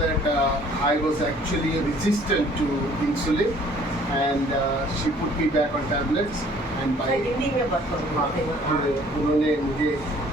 that I was actually resistant to insulin, and she put me back on tablets. And by Hindi में बात करूँगी। उन्होंने मुझे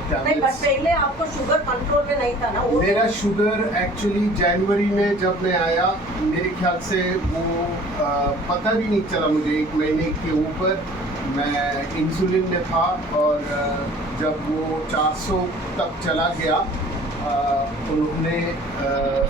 नहीं, बट पहले आपको शुगर कंट्रोल में नहीं था ना? मेरा शुगर एक्चुअली जनवरी में जब मैं आया, मेरे ख्याल से वो पता भी नहीं चला मुझे, 1 महीने के ऊपर मैं इंसुलिन में था। और जब वो 400 तक चला गया, उन्होंने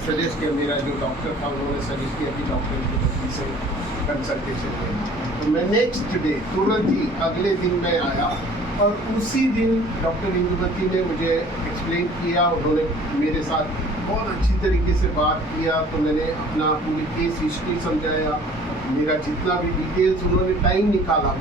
सजेस्ट किया, मेरा जो डॉक्टर था उन्होंने सजेस्ट किया कि डॉक्टर की से कंसल्टेशन करें। तो मैं नेक्स्ट डे तुरंत ही अगले दिन मैं आया, और उसी दिन डॉक्टर इंदुमती ने मुझे एक्सप्लेन किया। उन्होंने मेरे साथ बहुत अच्छी तरीके से बात किया, तो मैंने अपना पूरी केस हिस्ट्री समझाया, मेरा जितना भी डिटेल्स, उन्होंने टाइम निकाला।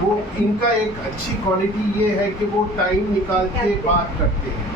वो इनका एक अच्छी क्वालिटी ये है कि वो टाइम निकाल के बात करते हैं।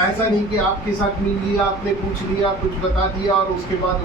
ऐसा नहीं कि आपके साथ मिल लिया, आपने पूछ लिया, कुछ बता दिया और उसके बाद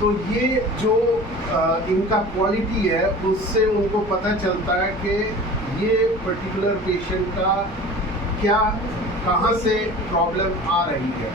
तो ये जो इनका क्वालिटी है, उससे उनको पता चलता है कि ये पर्टिकुलर पेशेंट का क्या, कहाँ से प्रॉब्लम आ रही है।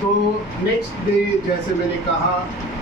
तो नेक्स्ट डे जैसे मैंने कहा,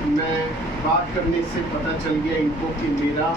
मैं बात करने से पता चल गया इनको कि मेरा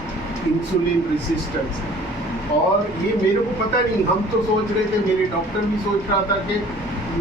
इंसुलिन रेजिस्टेंस है। और ये मेरे को पता नहीं, हम तो सोच रहे थे, मेरे डॉक्टर भी सोच रहा था कि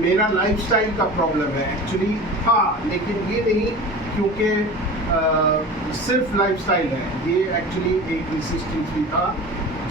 मेरा लाइफस्टाइल का प्रॉब्लम है। एक्चुअली था, लेकिन ये नहीं, क्योंकि सिर्फ लाइफस्टाइल है, ये एक्चुअली एक रेजिस्टेंस भी था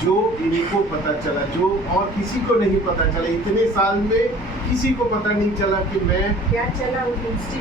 जो इनको पता चला, जो और किसी को नहीं पता चला। इतने साल में किसी को पता नहीं चला कि मैं क्या चला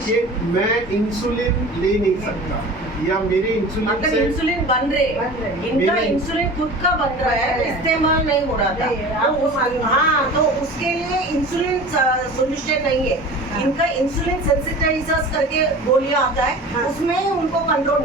कि मैं इंसुलिन ले नहीं सकता, या मेरे इंसुलिन मतलब से इंसुलिन बन रहे, इनका इंसुलिन खुद का बन रहा है, इस्तेमाल नहीं हो रहा था। तो उसके लिए इंसुलिन सोल्यूशन नहीं है। इनका इंसुलिन सेंसिटाइजर्स करके गोलियां आता है, उसमें उनको कंट्रोल,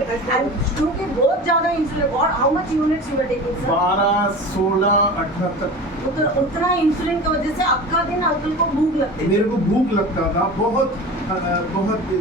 क्योंकि बहुत ज्यादा इंसुलिन। और how much units you are taking sir? 12, 16, 18 तक। उतना इंसुलिन की वजह से आपका दिन अंकल को भूख लगती है? मेरे को भूख लगता था बहुत,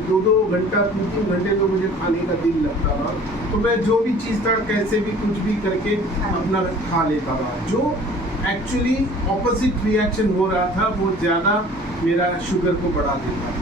2-2 घंटा, 3-3 घंटे तो मुझे खाने का दिल लगता था। तो मैं जो भी चीज़ था, कैसे भी कुछ भी करके अपना खा लेता था। जो एक्चुअली ऑपोजिट रिएक्शन हो रहा था, वो ज़्यादा मेरा शुगर को बढ़ा देता।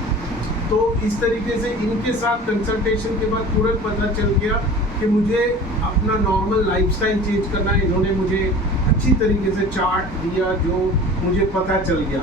तो इस तरीके से इनके साथ कंसल्टेशन के बाद तुरंत पता चल गया कि मुझे अपना नॉर्मल लाइफस्टाइल चेंज करना है। इन्होंने मुझे अच्छी तरीके से चार्ट दिया, जो मुझे पता चल गया।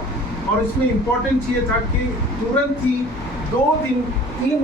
और इसमें इम्पोर्टेंस ये था कि तुरंत ही 2-3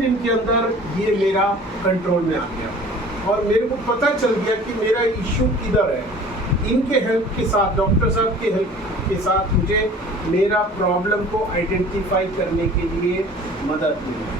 दिन के अंदर ये मेरा कंट्रोल में आ गया, और मेरे को पता चल गया कि मेरा इश्यू किधर है। इनके हेल्प के साथ, डॉक्टर साहब के हेल्प के साथ, मुझे मेरा प्रॉब्लम को आइडेंटिफाई करने के लिए मदद मिली।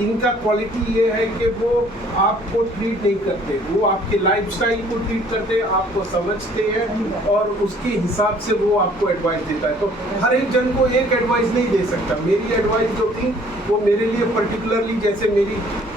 इनका क्वालिटी ये है कि वो आपको ट्रीट नहीं करते, वो आपके लाइफस्टाइल को ट्रीट करते हैं, आपको समझते हैं, और उसके हिसाब से वो आपको एडवाइस देता है। तो हर एक जन को एक एडवाइस नहीं दे सकता। मेरी एडवाइस जो थी वो मेरे लिए पर्टिकुलरली, जैसे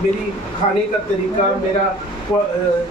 मेरी खाने का तरीका, मेरा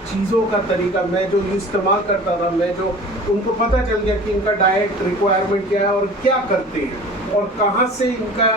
चीज़ों का तरीका, मैं जो इस्तेमाल करता था, मैं जो उनको पता चल गया कि इनका डाइट रिक्वायरमेंट क्या है और क्या करते हैं, और कहाँ से इनका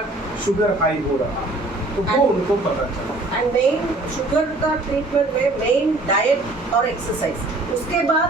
शुगर हाई हो रहा है, तो वो उनको पता चला। एंड मेन शुगर का ट्रीटमेंट में मेन डाइट और एक्सरसाइज, उसके बाद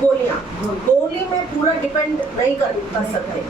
गोली में पूरा डिपेंड नहीं कर सकते।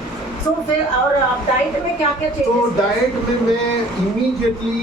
सो फिर और आप डाइट में क्या क्या चेंजेस? तो डाइट में मैं इमीडिएटली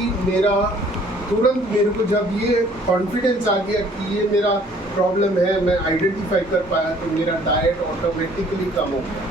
तुरंत मेरे को जब ये कॉन्फिडेंस आ गया कि ये मेरा प्रॉब्लम है, मैं आइडेंटिफाई कर पाया, तो मेरा डाइट ऑटोमेटिकली कम हो गया।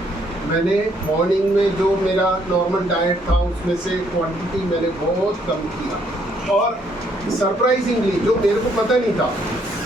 मैंने मॉर्निंग में जो मेरा नॉर्मल डाइट था, उसमें से क्वांटिटी मैंने बहुत कम किया, और सरप्राइजिंगली जो मेरे को पता नहीं था,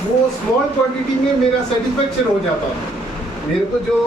वो स्मॉल क्वांटिटी में मेरा सेटिस्फेक्शन हो जाता था। मेरे को जो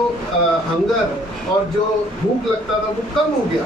हंगर और जो भूख लगता था वो कम हो गया।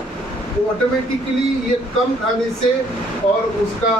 तो ऑटोमेटिकली ये कम खाने से और उसका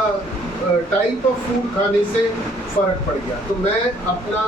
टाइप ऑफ फूड खाने से फ़र्क पड़ गया। तो मैं अपना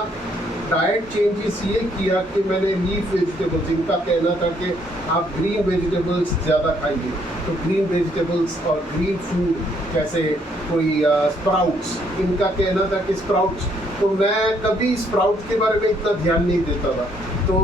डाइट चेंजेस ये किया कि मैंने लीफ वेजिटेबल्स, इनका कहना था कि आप ग्रीन वेजिटेबल्स ज़्यादा खाइए, तो ग्रीन वेजिटेबल्स और ग्रीन फूड, जैसे कोई स्प्राउट्स, इनका कहना था कि स्प्राउट्स, तो मैं कभी स्प्राउट्स के बारे में इतना ध्यान नहीं देता था, तो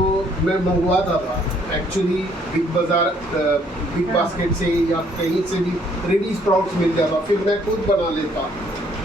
मैं मंगवाता था एक्चुअली बिग बास्केट से या कहीं से भी रेडी स्प्राउट्स मिल जाता, फिर मैं खुद बना लेता।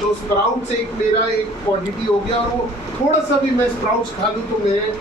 तो स्प्राउट्स मेरा एक क्वांटिटी हो गया, और वो थोड़ा सा भी मैं स्प्राउट्स खा लूँ तो मेरे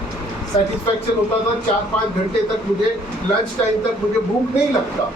सेटिस्फैक्शन होता था। 4-5 घंटे तक मुझे, लंच टाइम तक मुझे भूख नहीं लगता।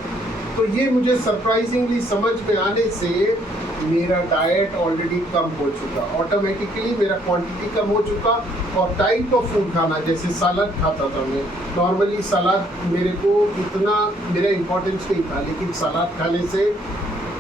तो ये मुझे सरप्राइजिंगली समझ में आने से मेरा डाइट ऑलरेडी कम हो चुका, ऑटोमेटिकली मेरा क्वांटिटी कम हो चुका। और टाइप ऑफ फूड खाना, जैसे सलाद खाता था मैं, नॉर्मली सलाद मेरे को इतना मेरा इम्पोर्टेंस नहीं था, लेकिन सलाद खाने से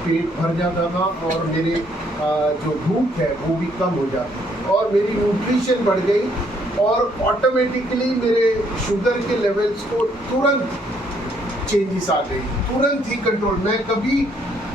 पेट भर जाता था और मेरे जो भूख है वो भी कम हो जाती थी और मेरी न्यूट्रिशन बढ़ गई और ऑटोमेटिकली मेरे शुगर के लेवल्स को तुरंत चेंजेस आ गई, तुरंत ही कंट्रोल। मैं कभी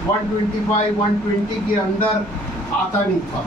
125 120 के अंदर आता नहीं था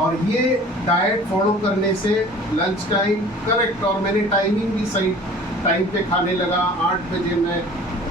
और ये डाइट फॉलो करने से लंच टाइम करेक्ट, और मैंने टाइमिंग भी सही टाइम पे खाने लगा। 8 बजे मैं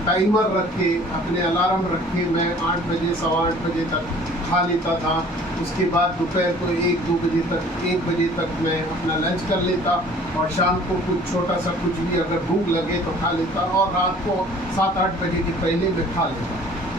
टाइमर रख के, अपने अलार्म रख के मैं 8 बजे 8:15 बजे तक खा लेता था। उसके बाद दोपहर को 1-2 बजे तक 1 बजे तक मैं अपना लंच कर लेता और शाम को कुछ छोटा सा कुछ भी अगर भूख लगे तो खा लेता और रात को 7-8 बजे के पहले मैं खा लेता।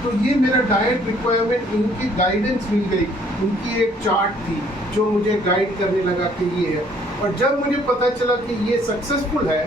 तो ये मेरा डाइट रिक्वायरमेंट, इनकी गाइडेंस मिल गई, उनकी एक चार्ट थी जो मुझे गाइड करने लगा कि ये है। और जब मुझे पता चला कि ये सक्सेसफुल है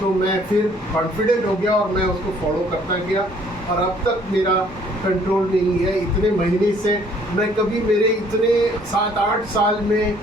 तो मैं फिर कॉन्फिडेंट हो गया और मैं उसको फॉलो करता गया और अब तक मेरा कंट्रोल नहीं है। इतने महीने से मैं कभी मेरे इतने 7-8 साल में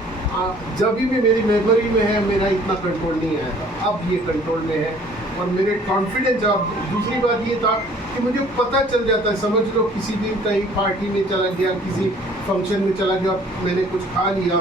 जब भी मेरी मेमोरी में है मेरा इतना कंट्रोल नहीं आया था, अब ये कंट्रोल में है और मेरे कॉन्फिडेंस। अब दूसरी बात ये था कि मुझे पता चल जाता है, समझ लो किसी दिन कहीं पार्टी में चला गया, किसी फंक्शन में चला गया, मैंने कुछ खा लिया,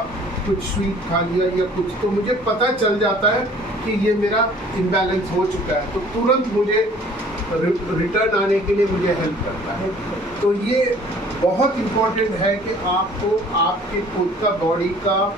कुछ स्वीट खा लिया या कुछ, तो मुझे पता चल जाता है कि ये मेरा इम्बैलेंस हो चुका है, तो तुरंत मुझे रिटर्न आने के लिए मुझे हेल्प करता है। तो ये बहुत इम्पोर्टेंट है कि आपको आपके खुद का बॉडी का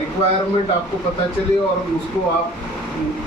रिक्वायरमेंट आपको पता चले और उसको आप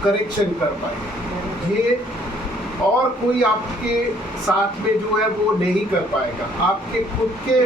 करेक्शन कर पाए। ये और कोई आपके साथ में जो है वो नहीं कर पाएगा। आपके खुद के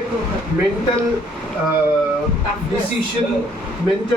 मेंटल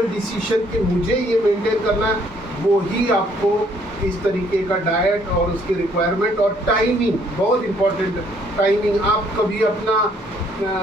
डिसीजन कि मुझे ये मेंटेन करना है, वो ही आपको इस तरीके का डाइट और उसके रिक्वायरमेंट और टाइमिंग, बहुत इम्पोर्टेंट टाइमिंग। आप कभी अपना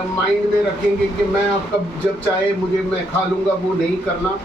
माइंड में रखेंगे कि मैं आपका जब चाहे मुझे मैं खा लूँगा, वो नहीं करना।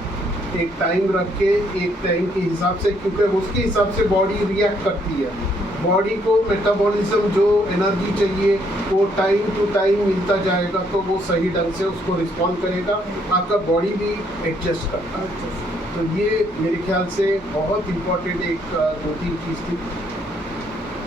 एक टाइम रख के, एक टाइम के हिसाब से, क्योंकि उसके हिसाब से बॉडी रिएक्ट करती है। बॉडी को मेटाबॉलिज्म जो एनर्जी चाहिए वो टाइम टू टाइम मिलता जाएगा तो वो सही ढंग से उसको रिस्पॉन्ड करेगा, आपका बॉडी भी एडजस्ट करता है। तो ये मेरे ख्याल से बहुत इम्पोर्टेंट एक 2-3 चीज़ थी।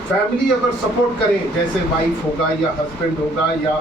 फैमिली अगर सपोर्ट करें, जैसे वाइफ होगा या हस्बैंड होगा या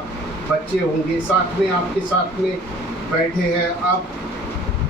बच्चे होंगे, साथ में आपके साथ में बैठे हैं, आप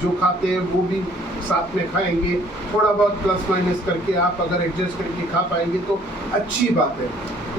जो खाते हैं वो भी साथ में खाएंगे, थोड़ा बहुत प्लस माइनस करके आप अगर एडजस्ट करके खा पाएंगे तो अच्छी बात है।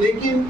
लेकिन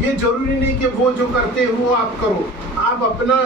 ये जरूरी नहीं कि वो जो करते हैं वो आप करो, आप अपना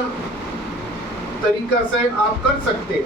तरीका से आप कर सकते हैं।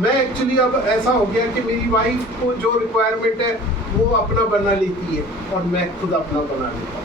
मैं एक्चुअली अब ऐसा हो गया कि मेरी वाइफ को जो रिक्वायरमेंट है वो अपना बना लेती है और मैं खुद अपना बना लेता हूँ।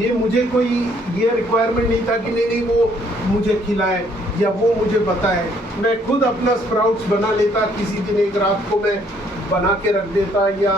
ये मुझे कोई ये रिक्वायरमेंट नहीं था कि नहीं वो मुझे खिलाए या वो मुझे बताए, मैं खुद अपना स्प्राउट्स बना लेता। किसी दिन एक रात को मैं बना के रख देता या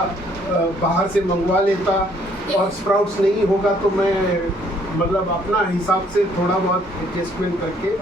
बाहर से मंगवा लेता, और स्प्राउट्स नहीं होगा तो मैं मतलब अपना हिसाब से थोड़ा बहुत एडजस्टमेंट करके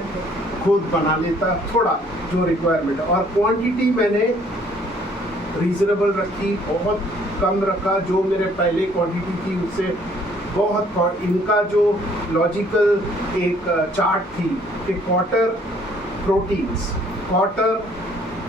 खुद बना लेता, थोड़ा जो रिक्वायरमेंट है। और क्वांटिटी मैंने रीजनेबल रखी, बहुत कम रखा। जो मेरे पहले क्वांटिटी थी उससे बहुत, इनका जो लॉजिकल एक चार्ट थी कि क्वार्टर प्रोटीन्स, क्वार्टर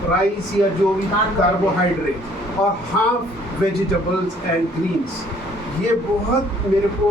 राइस या जो भी कार्बोहाइड्रेट और हाफ वेजिटेबल्स एंड ग्रीन्स, ये बहुत मेरे को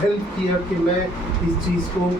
हेल्प किया कि मैं इस चीज़ को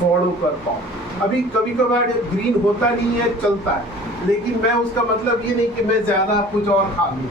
फॉलो कर पाऊँ। अभी कभी कभार ग्रीन होता नहीं है, चलता है, लेकिन मैं उसका मतलब ये नहीं कि मैं ज़्यादा कुछ और खा लूँ,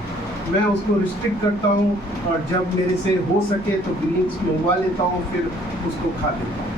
मैं उसको रिस्ट्रिक्ट करता हूँ और जब मेरे से हो सके तो ग्रीन्स मंगवा लेता हूँ, फिर उसको खा लेता हूँ।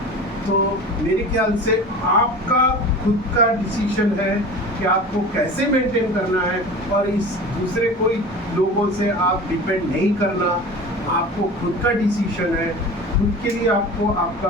तो मेरे ख्याल से आपका खुद का डिसीजन है कि आपको कैसे मेंटेन करना है और इस दूसरे कोई लोगों से आप डिपेंड नहीं करना, आपको खुद का डिसीजन है। खुद के लिए आपको आपका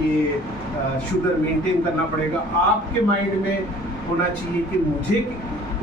ये शुगर मेंटेन करना पड़ेगा। आपके माइंड में होना चाहिए कि मुझे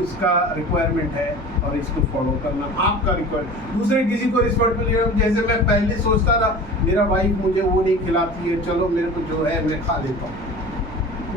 उसका रिक्वायरमेंट है और इसको फॉलो करना आपका रिक्वायरमेंट। दूसरे किसी को रिस्पॉन्सिबिलिटी, जैसे मैं पहले सोचता था मेरा वाइफ मुझे वो नहीं खिलाती है, चलो मेरे को जो है मैं खा लेता हूँ।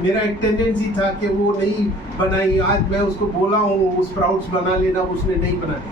मेरा एक टेंडेंसी था कि वो नहीं बनाई, आज मैं उसको बोला हूँ वो स्प्राउट्स बना लेना, उसने नहीं बनाया।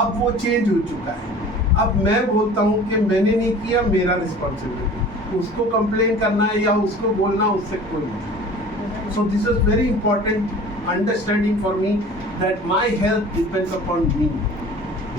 अब वो चेंज हो चुका है। अब मैं बोलता हूँ कि मैंने नहीं किया, मेरा रिस्पॉन्सिबिलिटी, उसको कंप्लेन करना है या उसको बोलना, उससे कोई नहीं। So this is very important understanding for me that my health depends upon मी।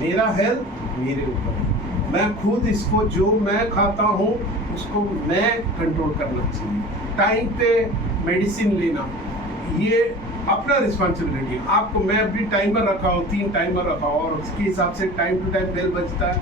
मेरा हेल्थ मेरे ऊपर है, मैं खुद इसको जो मैं खाता हूँ उसको मैं कंट्रोल करना चाहिए। टाइम पे मेडिसिन लेना ये अपना रिस्पॉन्सिबिलिटी है। आपको मैं अभी टाइमर रखा हूँ, 3 टाइमर रखा हूँ और उसके हिसाब से टाइम टू टाइम बेल बजता है,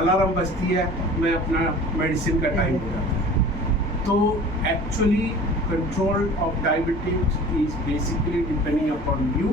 अलार्म बजती है, मैं अपना मेडिसिन का टाइम हो जाता है। तो actually control of diabetes is basically depending upon you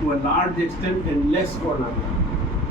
to a large extent and less on other.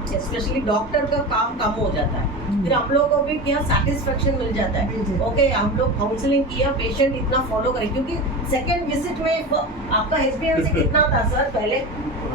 Specially doctor का काम कम हो जाता है, फिर हम लोग को भी क्या सेटिस्फेक्शन मिल जाता है। ओके, हम लोग काउंसलिंग किया, पेशेंट इतना फॉलो करे, क्योंकि सेकंड विजिट में आपका HbA1c कितना था सर पहले?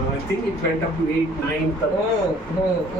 I think it went up to 8-9 तक।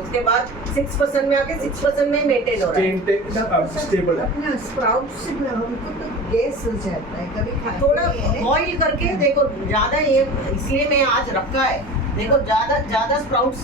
उसके बाद 6% में आके 6% में मेंटेन हो रहा है। स्टेबल है। अपना स्प्राउट्स से हमको तो गैस हो जाता है कभी खाते थोड़ा हैं। बॉईल करके देखो, ज्यादा ये इसलिए मैं आज रखा है, देखो ज्यादा स्प्राउट्स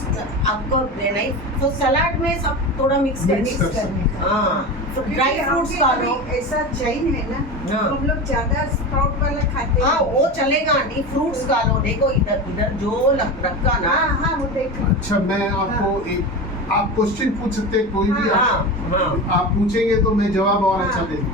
आपको देना ही, तो सलाद में सब थोड़ा मिक्स Mix कर करके, सकते हाँ, तो क्योंकि ड्राई फ्रूट्स हम खा भी लो। कभी ऐसा चैन है ना, हाँ। हम लोग ज्यादा स्प्राउट वाला खाते हाँ, हैं। वो चलेगा आंटी, फ्रूट्स खा लो। देखो इधर जो रखा ना, हाँ हाँ वो देख लो। अच्छा, मैं आपको एक आप क्वेश्चन पूछ सकते हैं कोई भी। हाँ हाँ, आप पूछेंगे तो मैं जवाब और हाँ। अच्छा दे दूँ।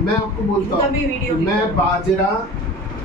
मैं आपको बोलता इनका हूँ भी वीडियो कि मैं देखो। बाजरा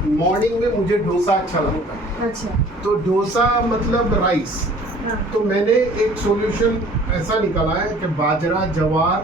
मॉर्निंग में मुझे डोसा अच्छा लगता है, अच्छा तो डोसा मतलब राइस। हाँ तो मैंने एक सॉल्यूशन ऐसा निकाला है कि बाजरा, जवार,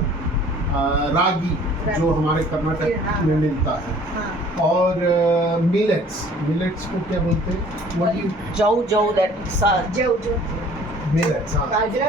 रागी जो हमारे कर्नाटक हाँ। में मिलता है, हाँ और मिलेट्स को क्या बोलते हैं? What do you- जौ दैट जो मिलेट्स, हाँ, बाजरा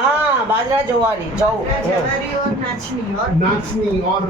हाँ, बाजरा जवारी जौ, जवारी और नाचनी और नाचनी और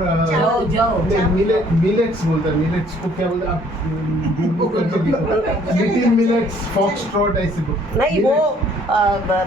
जौ मिलेट्स बोलते हैं। मिलेट्स को क्या बोलते हैं आप? गूगल करके देखो, लिटिल मिलेट्स, फॉक्सट्रॉट, ऐसे बोलते हैं। नहीं, वो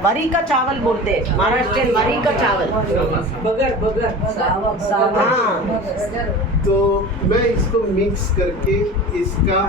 वरी का चावल बोलते हैं, महाराष्ट्र वरी का चावल। हाँ, तो मैं इसको मिक्स करके इसका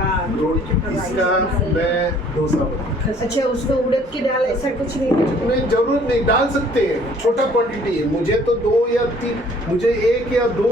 मैं डोसा बनाऊं। अच्छा उसमें उड़द की दाल ऐसा कुछ नहीं है? मैं जरूर नहीं डाल सकते हैं, छोटा क्वांटिटी है, मुझे तो 2 या 3, मुझे 1 या 2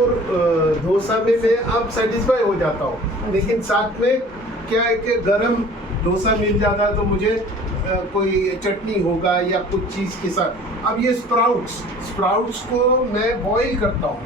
डोसा में मैं अब सेटिस्फाई हो जाता हूँ। लेकिन साथ में क्या है कि गरम डोसा मिल जाता है तो मुझे कोई चटनी होगा या कुछ चीज़ के साथ। अब ये स्प्राउट्स को मैं बॉईल करता हूँ,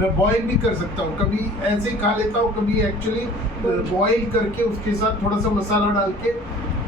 मैं बॉईल भी कर सकता हूँ, कभी ऐसे ही खा लेता हूँ, कभी एक्चुअली बॉईल करके उसके साथ थोड़ा सा मसाला डाल के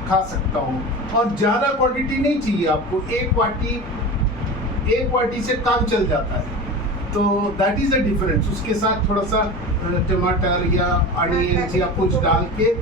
खा सकता हूँ। और ज़्यादा क्वांटिटी नहीं चाहिए आपको, एक वाटी से काम चल जाता है। तो दैट इज़ अ डिफरेंस। उसके साथ थोड़ा सा टमाटर या अनियन या कुछ डाल के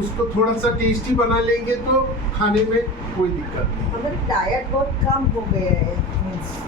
उसको थोड़ा सा टेस्टी बना लेंगे तो खाने में कोई दिक्कत नहीं। हमारे डाइट बहुत कम हो गया है।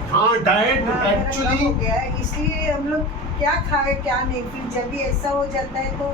हाँ, डाइट हाँ, एक्चुअली हो गया है, इसलिए हम लोग क्या खाए क्या नहीं। फिर जब भी ऐसा हो जाता है तो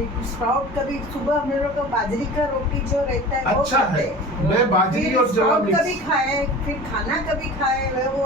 एक स्प्राउट, कभी सुबह हम लोग का बाजरी का रोटी जो रहता है वो अच्छा खाते है। हैं। मैं बाजरी फिर और जवार स्प्राउट कभी मिक्स, खाए, फिर खाना कभी खाए, वो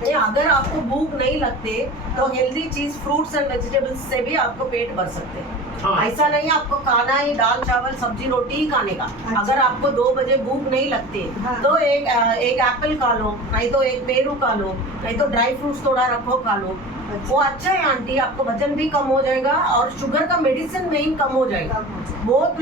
नहीं, अगर आपको भूख नहीं लगते तो हेल्दी चीज फ्रूट्स एंड वेजिटेबल्स से भी आपको पेट भर सकते हैं। हाँ। ऐसा नहीं आपको खाना ही दाल चावल सब्जी रोटी ही खाने का। अच्छा। अगर आपको 2 बजे भूख नहीं लगती हाँ। तो एक एप्पल खा लो, नहीं तो एक पेरू खा लो, नहीं तो ड्राई फ्रूट्स थोड़ा रखो खा लो। अच्छा। वो अच्छा है आंटी, आपको वजन भी कम हो जाएगा और शुगर का मेडिसिन मेन कम हो जाएगा। बहुत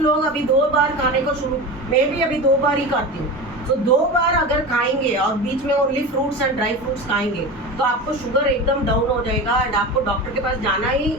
लोग अभी 2 बार खाने को शुरू, मैं भी अभी 2 बार ही खाती हूँ। तो 2 बार अगर खाएंगे और बीच में only fruits and dry fruits खाएंगे तो आपको शुगर एकदम डाउन हो जाएगा एंड आपको डॉक्टर के पास जाना ही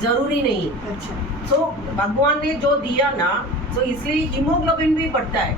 जरूरी नहीं। अच्छा तो भगवान ने जो दिया ना, तो इसलिए हीमोग्लोबिन भी बढ़ता है।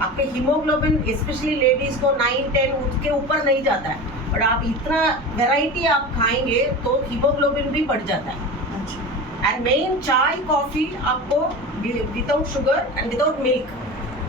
आपके हीमोग्लोबिन स्पेशली लेडीज को 9-10 उसके ऊपर नहीं जाता है, बट आप इतना वैरायटी आप खाएंगे तो हीमोग्लोबिन भी बढ़ जाता है। अच्छा एंड मेन चाय कॉफी आपको without sugar and without milk.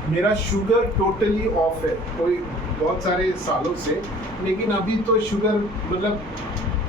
मेरा शुगर टोटली ऑफ है कोई बहुत सारे सालों से, लेकिन अभी तो शुगर मतलब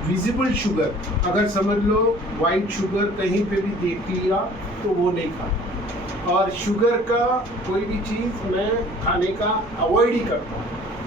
विजिबल शुगर, अगर समझ लो वाइट शुगर कहीं पे भी देख लिया तो वो नहीं खाता। और शुगर का कोई भी चीज़ मैं खाने का अवॉइड ही करता हूँ।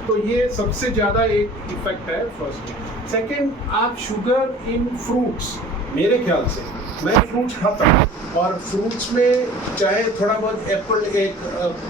तो ये सबसे ज़्यादा एक इफेक्ट है फर्स्ट। सेकंड, आप शुगर इन फ्रूट्स मेरे ख्याल से मैं फ्रूट्स खाता हूँ, और फ्रूट्स में चाहे थोड़ा बहुत एप्पल एक,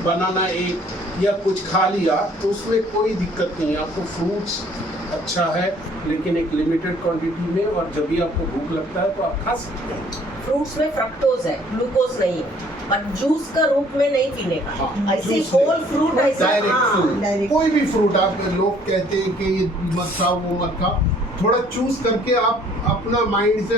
बनाना एक या कुछ खा लिया तो उसमें कोई दिक्कत नहीं है। आपको फ्रूट्स अच्छा है, लेकिन एक लिमिटेड क्वांटिटी में, और जब भी आपको भूख लगता है तो आप खा सकते हैं। फ्रूट्स में फ्रक्टोज है, ग्लूकोज नहीं है, पर जूस का रूप में नहीं पीने का। हाँ, ऐसे जूस होल फ्रूट ऐसे, डायरेक्ट हाँ, फ्रूट, direct। कोई भी फ्रूट आप, लोग कहते हैं कि ये मत खाओ वो मत खाओ, थोड़ा चूज करके आप अपना माइंड से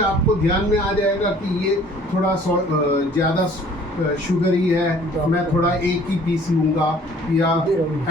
आपको ध्यान में आ जाएगा कि ये थोड़ा ज़्यादा शुगरी है, मैं थोड़ा एक ही पीस लूंगा, या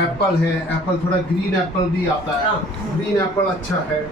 एप्पल है, एप्पल थोड़ा ग्रीन एप्पल भी आता है, हाँ। ग्रीन एप्पल अच्छा है।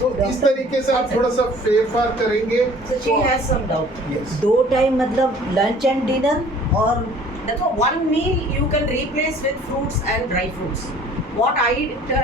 तो इस तरीके से आप थोड़ा सा फेरफार करेंगे। So she has some doubt. Yes. 2 time मतलब लंच एंड डिनर, और देखो, one meal you can replace with fruits and dry fruits. What I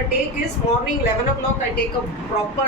take is morning 11 o'clock I take a proper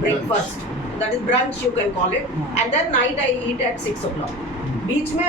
breakfast. That is brunch you can call it. And then night I eat at 6 o'clock. बीच में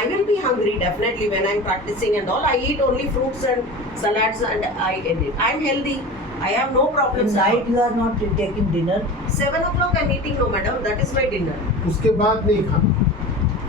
I will be hungry definitely when I'm practicing and all. I eat only fruits and salads and I eat it. I'm healthy. I have no problems. Night you are not taking dinner? 7 o'clock I'm eating, no madam. That is my dinner. उसके बाद नहीं खाना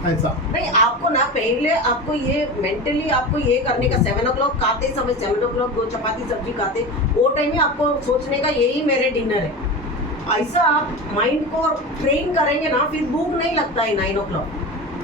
ऐसा नहीं, आपको ना पहले आपको ये मेंटली आपको ये करने का 7 o'clock खाते समय 7 o'clock 2 चपाती सब्जी खाते, वो टाइम में आपको सोचने का यही मेरे डिनर है। ऐसा आप माइंड को ट्रेन करेंगे ना, फिर भूख नहीं लगता है 9 o'clock।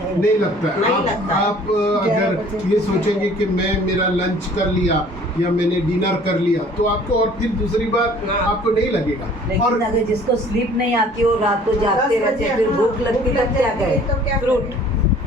नहीं लगता है। नहीं लगता। आप अगर ये सोचेंगे कि मैं मेरा लंच कर लिया या मैंने डिनर कर लिया, तो आपको और फिर दूसरी बार हाँ। आपको नहीं लगेगा। लेकिन और अगर जिसको स्लीप नहीं आती हो, रात को जागते 10 रहते, बजे, फिर हाँ, भूख लगती, भूख तब लग क्या जाती है, तो क्या करें? फ्रूट करें?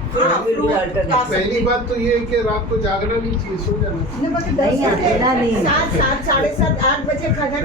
हाँ, will be fruit alternate. खा पहली सकते बात तो ये है कि रात को जागना नहीं चाहिए, सो जाना चाहिए। नहीं, बाकी नहीं, 10 बजे, अकेला नहीं। 7, 7:30, 8 बजे खाना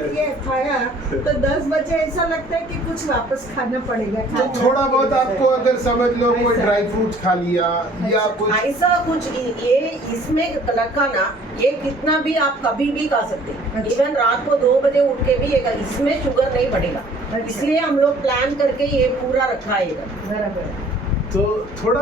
खाया तो 10 बजे ऐसा लगता है कि कुछ वापस खाना पड़ेगा। तो थोड़ा बहुत आपको अगर समझ लो कोई ऐसा। ड्राई फ्रूट खा लिया या कुछ, ऐसा कुछ ये इसमें रखा ना, ये कितना भी आप कभी भी खा सकते। अच्छा। इवन रात को 2 बजे उठ के भी ये इसमें शुगर नहीं बढ़ेगा। अच्छा। इसलिए हम लोग प्लान करके ये पूरा रखा है इधर। बराबर। तो थोड़ा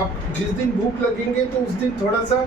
आप जिस दिन भूख लगेंगे तो उस दिन थोड़ा सा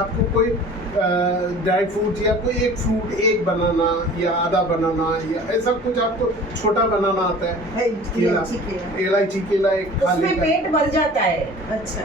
आपको कोई ड्राई फ्रूट या कोई एक फ्रूट, एक बनाना या आधा बनाना या ऐसा कुछ आपको छोटा बनाना आता है। इलायची केला। इलायची केला एक खा उसमें लेगा। पेट भर जाता है, अच्छा।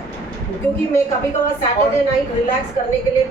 क्योंकि मैं कभी कभार सैटरडे नाइट रिलैक्स करने के लिए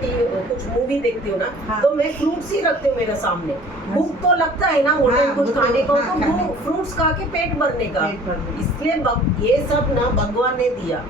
कुछ मूवी देखती हूँ ना, हाँ। तो मैं फ्रूट्स ही रखती हूँ मेरे सामने। भूख तो लगता है ना वो हाँ, टाइम कुछ वो तो- खाने को, हाँ, खाने तो को। फ्रूट्स खा के पेट भरने का। पेट भरने। इसलिए ये सब ना भगवान ने दिया।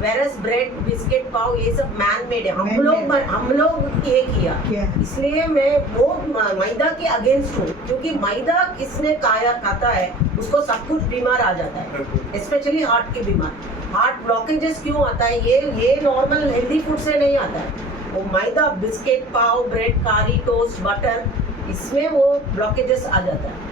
वेरस ब्रेड, बिस्किट, पाव, ये सब मैन मेड है। हम लोग ये किया। क्या? इसलिए मैं बहुत मैदा के अगेंस्ट हूँ, क्योंकि मैदा किसने खाता है उसको सब कुछ बीमार आ जाता है, स्पेशली हार्ट के बीमार। हार्ट ब्लॉकेजेस क्यों आता है? ये नॉर्मल हेल्दी फूड से नहीं आता है। वो मैदा, बिस्किट, पाव, ब्रेड, कारी, टोस्ट, बटर, इसमें वो ब्लॉकेजेस आ जाता है।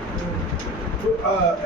तो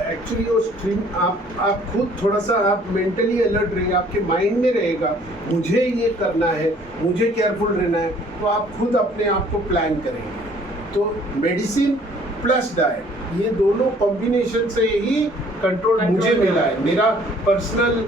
एक्चुअली वो स्ट्रीम आप खुद थोड़ा सा आप मेंटली अलर्ट रहेंगे, आपके माइंड में रहेगा मुझे ये करना है, मुझे केयरफुल रहना है, तो आप खुद अपने आप को प्लान करेंगे। तो मेडिसिन प्लस डाइट, ये दोनों कॉम्बिनेशन से ही कंट्रोल मुझे मिला है। मेरा पर्सनल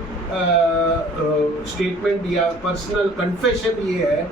स्टेटमेंट या पर्सनल कन्फेशन ये है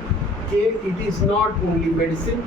कि it is not only medicine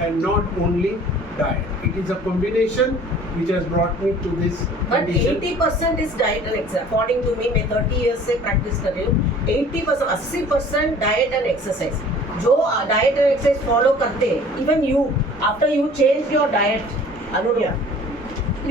and not only diet. It is a combination which has brought me to this But condition. 80% is diet and exercise. According to me, मैं 30 years से practice कर रही हूँ। 80%, 80% diet and exercise. जो diet and exercise follow करते हैं, even you, after you changed your diet, Anuria,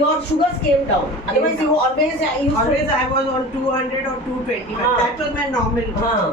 your sugars came down. Otherwise, you always used to. Always I was on 200 or 220. हाँ. That was my normal. हाँ.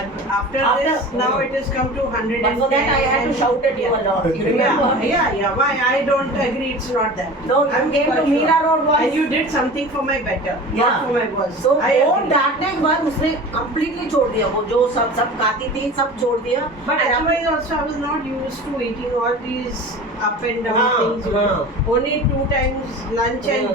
And after this, now it has come to 110. But for that, I had to shout at you a lot. You remember? Yeah. Why? I don't agree. It's not that. No, you I'm came to quite Mira sure. Road once. And you did something for my better, Yeah. not for my worse. So I वो agree. डांटने के बाद उसने completely छोड़ दिया। वो जो सब खाती थी सब छोड़ दिया। But And otherwise also I was not used to eating all these up and down हाँ, things. you know. हाँ. Only 2 times lunch and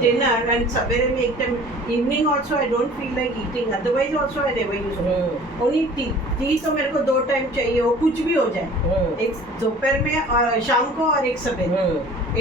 dinner, and sabere में एक time evening also I don't feel like eating. Otherwise also I never used to. Only tea तो मेरे को 2 time चाहिए, वो कुछ भी हो जाए। एक दोपहर में और शाम को और एक सवेरे।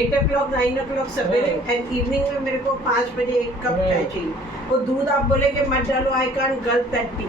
8 o'clock 9 o'clock सवेरे, एंड इवनिंग में मेरे को 5 बजे 1 कप चाय चाहिए। वो दूध आप बोले कि मत डालो, I can't Gulp that T.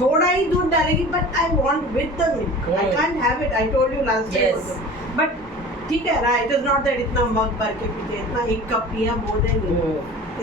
थोड़ा ही दूध डालेगी, but I want with the milk. I can't have it, I told you last time Yes. Also. But ठीक है ना, इट इज नॉट दैट इतना मग भर के पीते, इतना 1 कप पिया more than.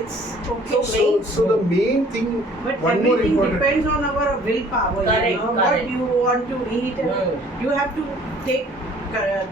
it's okay. So So the main thing, But one more everything important. depends on our willpower. Correct, You know, correct. what you want to eat, and you have to take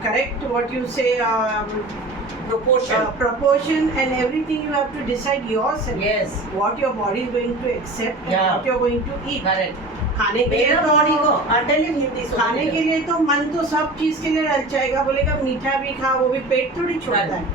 correct what you say. Proportion and everything you have to decide yourself. Yes. What your body is going to accept and Yeah. what you're going to eat. Correct. खाने के लिए मेरा तो body को अटेल हिंदी खाने के लिए तो मन तो सब चीज के लिए ललचाएगा, बोलेगा मीठा भी खा, वो भी पेट थोड़ी छोड़ता है।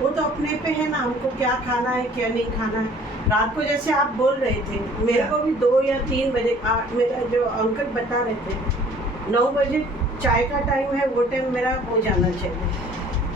वो तो अपने पे है ना, हमको क्या खाना है क्या नहीं खाना है। रात को जैसे आप बोल रहे थे, मेरे को भी 2 या 3 बजे मेरा जो अंकल बता रहे थे 9 बजे चाय का टाइम है, वो टाइम मेरा हो जाना चाहिए।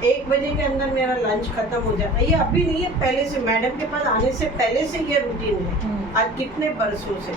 1 बजे के अंदर मेरा लंच खत्म हो जाता है। ये अभी नहीं है, पहले से मैडम के पास आने से पहले से ये रूटीन है। आज कितने बरसों से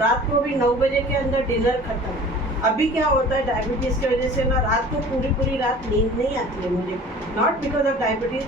रात को भी 9 बजे के अंदर डिनर खत्म। अभी क्या होता है, डायबिटीज की वजह से ना रात को पूरी रात नींद नहीं आती है मुझे। नॉट बिकॉज ऑफ डायबिटीज,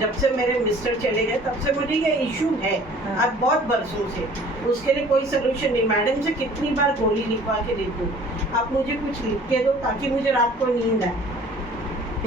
जब से मेरे मिस्टर चले गए तब से मुझे ये इशू है आज बहुत बरसों से। उसके लिए कोई सोल्यूशन नहीं। मैडम से कितनी बार गोली लिखवा के देती हूँ, आप मुझे कुछ लिख के दो ताकि मुझे रात को नींद आए।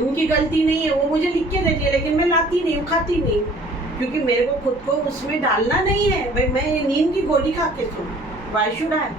उनकी गलती नहीं है, वो मुझे लिख के देती है, लेकिन मैं लाती नहीं हूँ, खाती नहीं हूँ, क्योंकि मेरे को खुद को उसमें डालना नहीं है। भाई मैं नींद की गोली खा के सोऊं, व्हाई शुड आई?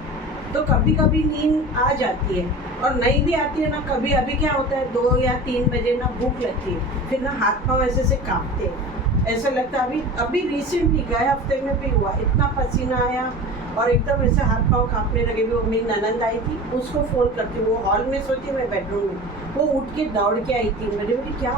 तो कभी कभी नींद आ जाती है और नहीं भी आती है ना कभी। अभी क्या होता है 2 या 3 बजे ना भूख लगती है, फिर ना हाथ पाँव ऐसे से कांपते हैं, ऐसा लगता है। अभी रिसेंटली गए हफ्ते में भी हुआ, इतना पसीना आया और एकदम ऐसे हाथ पाँव कांपने लगे। भी वो मेरी ननंद आई थी, उसको फोन करती हूँ, वो हॉल में सोती, मैं बेडरूम में। वो उठ के दौड़ के आई 3 बजे। बोली क्या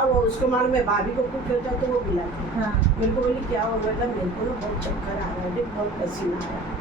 हुआ? उसको मालूम मैं भाभी को कुछ होता तो वो बुलाती। मेरे को बोली क्या हुआ? मतलब मेरे को ना बहुत चक्कर आ रहा है, बहुत पसीना आ रहा है।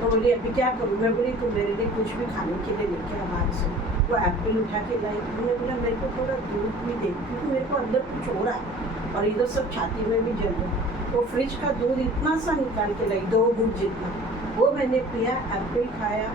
तो बोली अभी क्या करूँ? मैं बोली तुम मेरे लिए कुछ भी खाने के लिए लेके आ बाहर से। वो एप्पल उठा के लाई। मैंने बोला मेरे को थोड़ा दूध भी दे, क्योंकि मेरे को अंदर कुछ हो रहा है और इधर सब छाती में भी जल रहा है। वो फ्रिज का दूध इतना सा निकाल के लाई, 2 घूंट जितना, वो मैंने पिया, एप्पल खाया।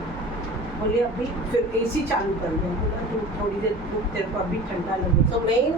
बोले अभी फिर एसी चालू कर दिया। बोला तू थोड़ी देर तेरे को अभी ठंडा लगेगा। तो मेन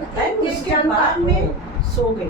उसके बाद में सो गई।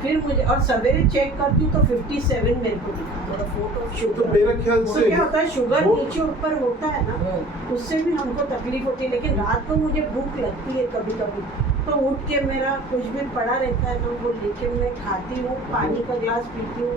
फिर मुझे और सवेरे चेक करती हूँ तो 57 मेरे को दिखा रहा है फोटो तो शुगर। मेरा ख्याल तो से क्या होता है, शुगर वो- नीचे ऊपर होता है ना, उससे भी हमको तकलीफ होती है। लेकिन रात को मुझे भूख लगती है कभी कभी, तो उठ के मेरा कुछ भी पड़ा रहता है ना, वो लेके मैं खाती हूँ, पानी का ग्लास पीती हूँ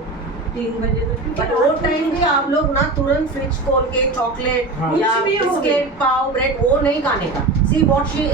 3 बजे तक। क्योंकि बट वो टाइम भी आप लोग ना तुरंत फ्रिज खोल के चॉकलेट हाँ। या कुछ भी हो बिस्किट पाव ब्रेड वो नहीं खाने का। See what she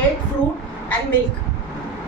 ate fruit and milk,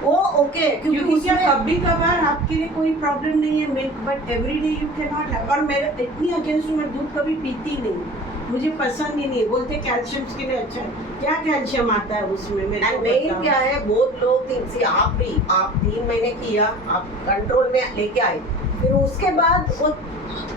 वो ओके, क्योंकि क्योंकि क्या उसमें कभी कभार आपके लिए कोई प्रॉब्लम नहीं है milk, but every day you can not have. और मेरा इतनी अगेंस्ट हूँ, मैं दूध कभी पीती नहीं, मुझे पसंद ही नहीं। बोलते कैल्शियम के लिए अच्छा है, क्या कैल्शियम आता है उसमें? मेरे एंड को मेन बताओ। क्या है, बहुत लोग सी आप 3 महीने किया, आप कंट्रोल में लेके आए, फिर उसके बाद वो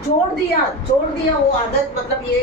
छोड़ दिया वो आदत, मतलब ये